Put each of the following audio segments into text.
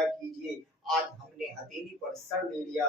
क्या कीजिए, आज हमने हथेली पर सर ले लिया,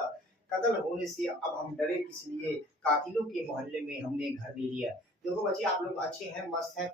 कत्ल होने से अब हम डरे किस लिए, कातिलों के मोहल्ले में हमने घर ले लिया। देखो बच्चे, आप लोग अच्छे हैं, मस्त हैं,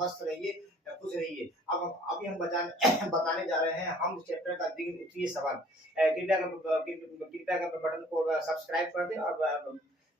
मस्त रहिए, खुश रहिए। अब अभी हम बताने जा रहे हैं हम चैप्टर का द्वितीय सवाल। कृपया कर बटन को सब्सक्राइब कर दें और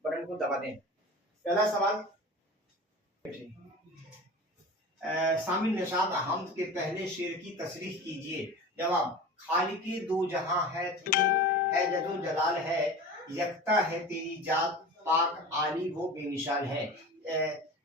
बटन को दबा दें। पहला सवाल, शामिल निशात हमद के पहले शेर की तशरीह कीजिए। जवाब, खालिके दो जहां है तू है जदो जलाल है, यकता है तेरी जात पाक आली वो बेमिसाल है।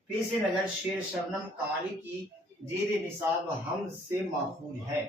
पेश नजर शेर शबनम कमाली की जेर निसाब हमद से माखूज है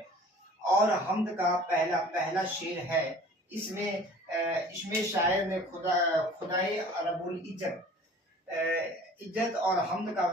और हमद का पहला शेर है। इसमें शायर ने खुदाए रब्बुल इज्जत और हमद का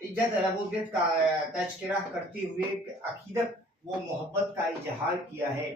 इज्जत रबूबियत का तज़किरा करते हुए अकीदत व मोहब्बत का इजहार किया है।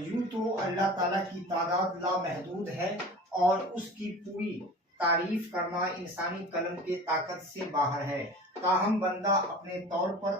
यूं तो अल्लाह ताला की तादाद लामहदूद है और उसकी पूरी तारीफ करना इंसानी कलम के ताकत से बाहर है, ताहम बंदा अपने तौर पर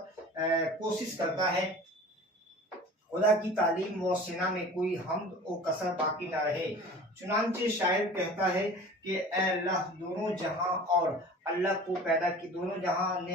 कोशिश करता है खुदा की तालीम व सिना में कोई हमद और कसर बाकी ना रहे। चुनांचे शायर कहता है कि ऐ अल्लाह, दोनों जहां और अल्लाह को पैदा की दोनों जहां ने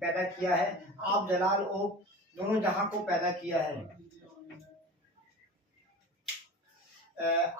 पैदा किया है, आप जलाल ओ दोनों जहां को पैदा किया है।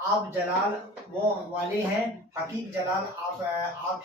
आप जलाल वो वाले हैं, हकीक जलाल आप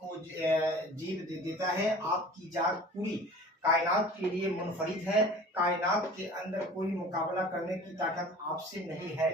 को जीव देता है। आपकी जात पूरी कायनात के लिए मुनफरिद है, कायनात के अंदर कोई मुकाबला करने की ताकत आपसे नहीं है।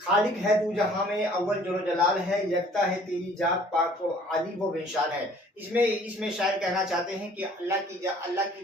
खालिक है तू जहां में अव्वल जलो जलाल है, यकता है तेरी जात पाक आली वो बेशान है। इसमें शायर कहना चाहते हैं कि अल्लाह की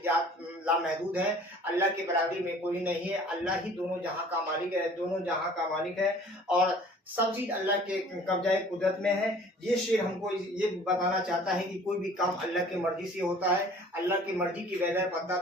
जात लामहदूद है, अल्लाह के बराबरी में कोई नहीं है, अल्लाह ही दोनों जहां का मालिक है और सब चीज अल्लाह के कब्जा कुदरत में है। ये शेर हमको ये बताना चाहता है कि कोई भी काम अल्लाह की मर्जी से होता है, अल्लाह की मर्जी की बगैर पत्ता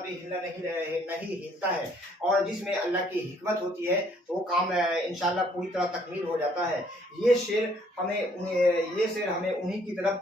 भी हिलना नहीं हिलता है और जिसमें अल्लाह की हिकमत होती है वो काम इंशाल्लाह पूरी तरह तकमील हो जाता है। ये शेर हमें उन्हीं की तरफ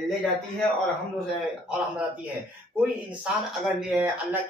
ले जाती है और हम बताती है। कोई इंसान अगर अल्लाह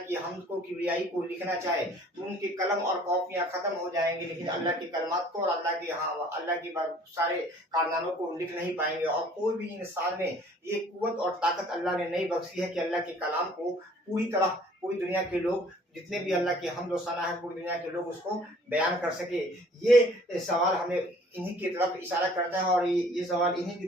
की हमद को किबरियाई को लिखना चाहे तो उनके कलम और कॉपियां खत्म हो जाएंगे, लेकिन अल्लाह की कलमात को और अल्लाह की सारे कारनामों को लिख नहीं पाएंगे। और कोई भी इंसान में ये कुव्वत और ताकत अल्लाह ने नहीं बख्शी है कि अल्लाह के कलाम को पूरी दुनिया के लोग, जितने भी अल्लाह के हमद व सना है, पूरी दुनिया के लोग उसको बयान कर सके। ये सवाल हमें इन्हीं की तरफ इशारा करता है और ये सवाल इन्हीं की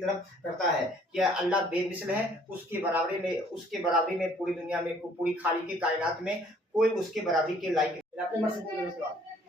तरफ करता है कि अल्लाह बेमिसल है, उसके बराबरी में पूरी दुनिया में, पूरी खाली के कायनात में कोई उसके बराबरी के लायक नहीं।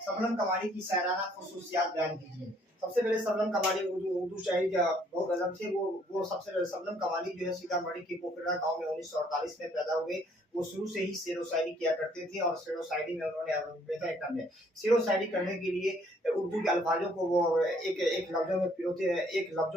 शबनम कमाली की शायराना खुसूसियात बयान कीजिए। सबसे पहले शबनम कमाली उर्दू शायरी का बहुत गजब थे। वो सबसे पहले शबनम कमाली जो है सीतामढ़ी के पोखरा गांव में 1948 में पैदा हुए। वो शुरू से ही शेर व शायरी किया करते थे और शेर व शायरी में उन्होंने बेहतर काम है। शेर व शायरी करने के लिए उर्दू के अल्फाजों को वो एक लफ्जों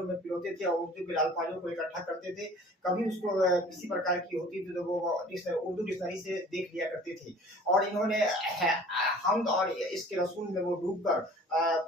में पिरोते थे और उर्दू के अल्फाजों को इकट्ठा करते थे। कभी उसको किसी प्रकार की होती थी तो वो उर्दू डिक्शनरी से देख लिया करते थे। और इन्होंने हमद और इसके रसूल में वो डूब कर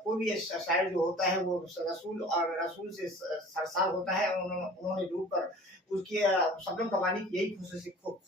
कोई भी शायर जो होता है वो रसूल से सरसार होता है। उन्होंने डूब कर उसकी शबनम कमाली की यही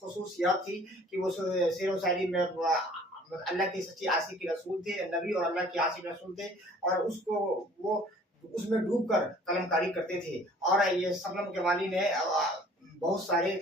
खुसूसियात थी कि वो शेर व शायरी में अल्लाह के सच्चे आशिक रसूल थे, नबी और अल्लाह के आशिक रसूल थे और वो उसमें डूब कर कलमकारी करते थे। और ये शबनम कमाली ने बहुत सारे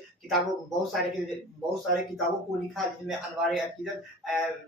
किताबों को लिखा जिनमें अनवार अकीदत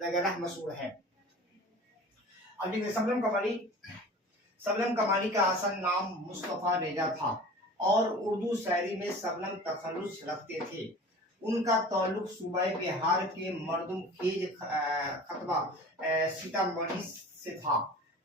वगैरह मशहूर है। शबनम कमाली का असल नाम मुस्तफा रेजा था और उर्दू शायरी में शबनम तखल्लुस रखते थे। उनका ताल्लुक सूबा बिहार के मर्दुम खेज खतबा सीतामढ़ी से था,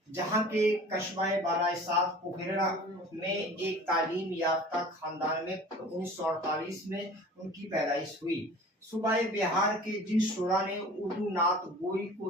जहाँ के कस्बा बारासात पोखरा में एक तालीम याफ्ता खानदान में 1948 में उनकी पैदाइश हुई। सूबा बिहार के जिन शुरा ने उर्दू नात गोई को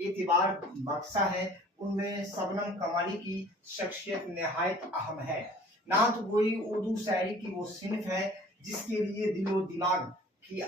एतबार बख्शा है, उनमें शबनम कमाली की शख्सियत निहायत अहम है। नात गोई उर्दू शायरी की वो सिन्फ है जिसके लिए दिलो दिमाग की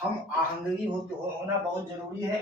हम आहंगी होना बहुत जरूरी है।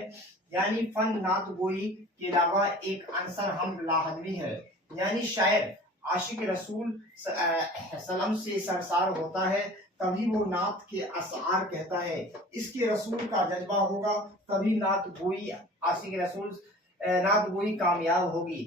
यानी फन नात गोई के अलावा एक अंसर हम लाजमी है। यानी शायर आशिक रसूल सलम से सरसार होता है, तभी वो नात के अशार कहता है। इसके रसूल का जज्बा होगा तभी नात गोई, आशिक रसूल नात गोई कामयाब होगी।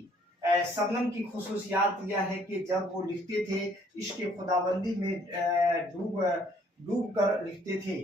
शबनम की खुसूसियात यह है कि जब वो लिखते थे इश्क खुदाबंदी में डूब डूब कर लिखते थे।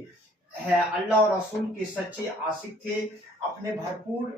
अल्लाह और रसूल के सच्चे आशिक थे। अपने भरपूर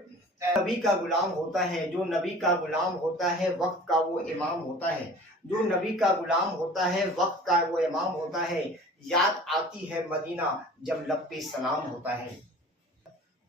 नबी का गुलाम होता है। जो नबी का गुलाम होता है वक्त का वो इमाम होता है। जो नबी का गुलाम होता है वक्त का वो इमाम होता है। याद आती है मदीना जब लब पे सलाम होता है।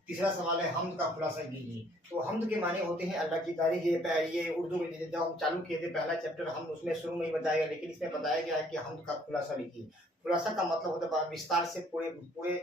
तीसरा सवाल है हमद का खुलासा कीजिए। तो हमद के माने होते हैं अल्लाह की तारीफ। ये उर्दू में जब हम चालू किए थे पहला चैप्टर हम उसमें शुरू में ही बताया, लेकिन इसमें बताया गया है कि हमद का खुलासा लिखिए। खुलासा का मतलब होता है विस्तार से पूरे पूरे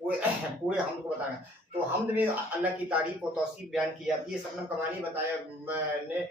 पूरे पूरे हमद को बताना। तो हमद में अल्लाह की तारीफ और तौसीफ बयान की जाती है। शबनम कमानी बताया ने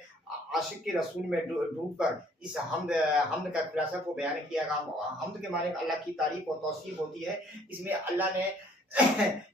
आशिक के रसूल में डूब कर इस हमद का खुलासा को बयान किया। हमद के माने अल्लाह की तारीफ और तौसीफ होती है। इसमें अल्लाह ने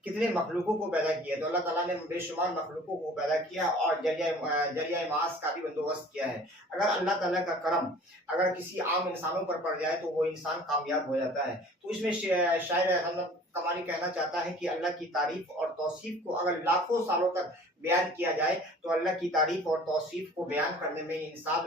कितने मखलूकों को पैदा किया, तो अल्लाह ताला ने बेशुमार मखलूकों को पैदा किया और जरिया मास का भी बंदोबस्त किया है। अगर अल्लाह ताला का करम अगर किसी आम इंसानों पर पड़ जाए तो वो इंसान कामयाब हो जाता है। तो इसमें शायद हम कमानी कहना चाहता है कि अल्लाह की तारीफ और तौसीफ को अगर लाखों सालों तक बयान किया जाए तो अल्लाह की तारीफ और तौसीफ को बयान करने में इंसान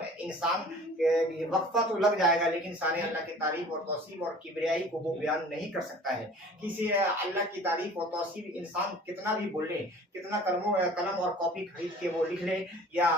वक्फा तो लग जाएगा, लेकिन सारे अल्लाह की तारीफ और तौसीफ और किबरियाई को वो बयान नहीं कर सकता है। किसी अल्लाह की तारीफ और तौसीफ इंसान कितना भी बोले, कितना कलम और कॉपी खरीद के वो लिख ले या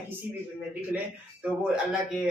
किसी भी में लिख ले, तो वो अल्लाह के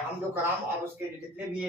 हमदो कराम और उसके जितने भी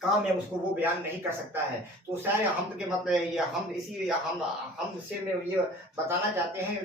काम है उसको वो बयान नहीं कर सकता है। तो सारे हमद के मतलब ये हम इसी हम से में ये बताना चाहते हैं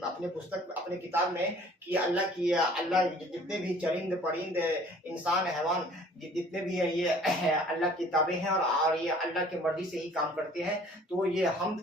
अपने पुस्तक अपने किताब में कि अल्लाह जितने भी चरिंद परिंद इंसान हैवान जितने भी है ये अल्लाह की ताबे हैं और ये अल्लाह की मर्जी से ही काम करते हैं। तो ये हम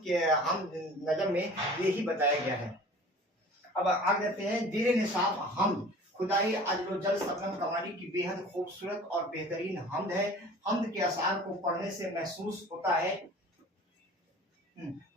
नजम में ये ही बताया गया है। अब आगे जाते हैं दिल निसाफ हम खुदाई अजल शबनम कमानी की बेहद खूबसूरत और बेहतरीन हमद है। हमद के असार को पढ़ने से महसूस होता है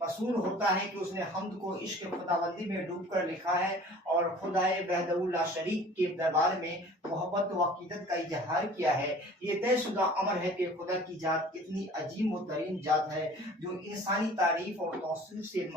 मसूर होता है कि उसने हमद को इश्क खुदाबंदी में डूबकर लिखा है और खुदाए वहदहुल्ला शरीक के दरबार में मोहब्बत व अकीदत का इजहार किया है। ये तयशुदा अमर है कि खुदा की जात इतनी अजीम व तरीन जात है जो इंसानी तारीफ और तौसीफ से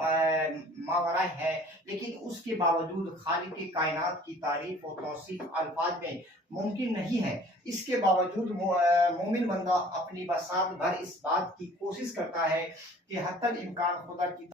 मावरा है, लेकिन उसके बावजूद खालिक के कायनात की तारीफ और तौसीफ अल्फाज में मुमकिन नहीं है। इसके बावजूद मोमिन बंदा अपनी बसात भर इस बात की कोशिश करता है कि हत्तल इम्कान खुदा की